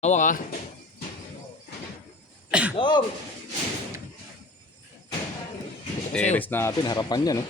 Awa ka. Dong! Teres natin, harapan niya, no?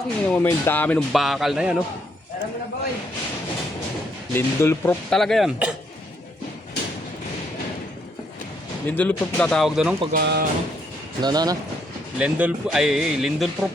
Hindi naman may dami ng bakal na yan, no? Lindol proof talaga yan. Lindol proof na tawag doon ng pagka... No. Lindol proof.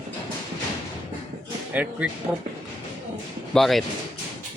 Earthquake proof. Bakit?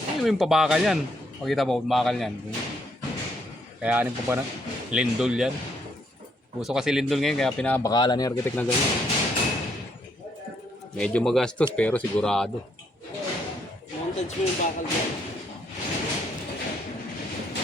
Ano yung pabakal yan? Pakita mo, bakal yan. Kaya anin pa ba na? Lindol yan. Gusto kasi lindol ngayon, kaya pinabakalan ni architect na ganyan. Medyo magastos, pero sigurado. Montage mo yung bakal dyan.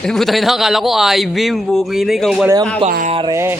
Eh, butay na, akala ko I-beam. Buki na, ikaw wala yan, pare.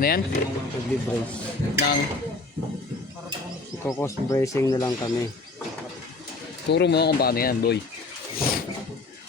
Ano yan? Pag-brace. Nang Ikokos bracing na lang kami. turo mo kung paano yan, boy.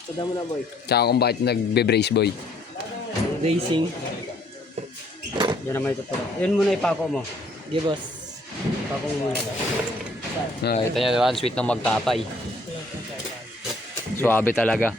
Tada mo na, boy. Tsaka kung bakit nagbe-brace, boy. Racing. Yan na may tuturo. Yun muna ipako mo. Give us. Ipako mo muna. Ito niya, diba? Sweet ng magtatay. Suwabe talaga.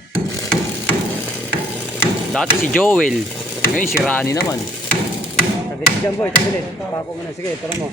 Dati si Joel. Ngayon si Rani naman. Taglit dyan, boy. Taglit. Ipako mo na. Sige, tara mo.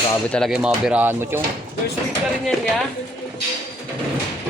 Grabe talaga yung mga birahan mo, Chong. Sweet ka rin yan, ya?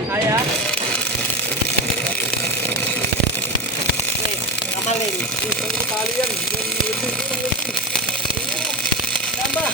Kaya? Nakaling. Tali yan. Tama.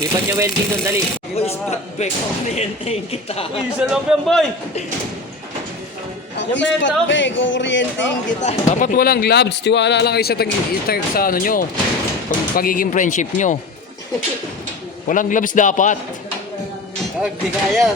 Lipat niyo welding doon, dali. Boy, spot back. Orientahin kita. Uy, isa lang yan, boy. Yung spot back. Orientahin kita. Dapat walang gloves. Tiwala lang kayo sa ano nyo. Pagiging friendship nyo. Walang gloves dapat. Di kaya.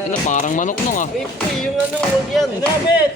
Ano, parang manok nung ah. 50, yung ano, huwag yan. Inabit!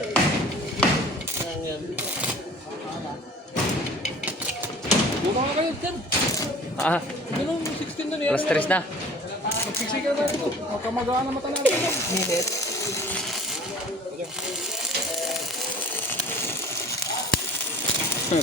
Buka nga kayo, Ken. Ah, Ganun, 16 na niya. plus 3 na. Magsiksikan na ito. Magkamagaan na mata natin.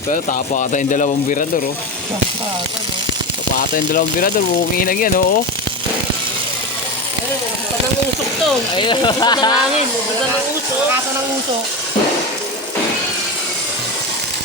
Pero tapa ata yung dalawang birador oh. Tapa ata yung dalawang birador. Bukingin lang yan oh. Basta ng usok to. Ayun. Basta ng hangin. Basta ng usok. Kasa ng usok.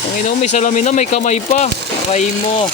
Ang ino, may salamin na, may kamay pa. Kamay mo.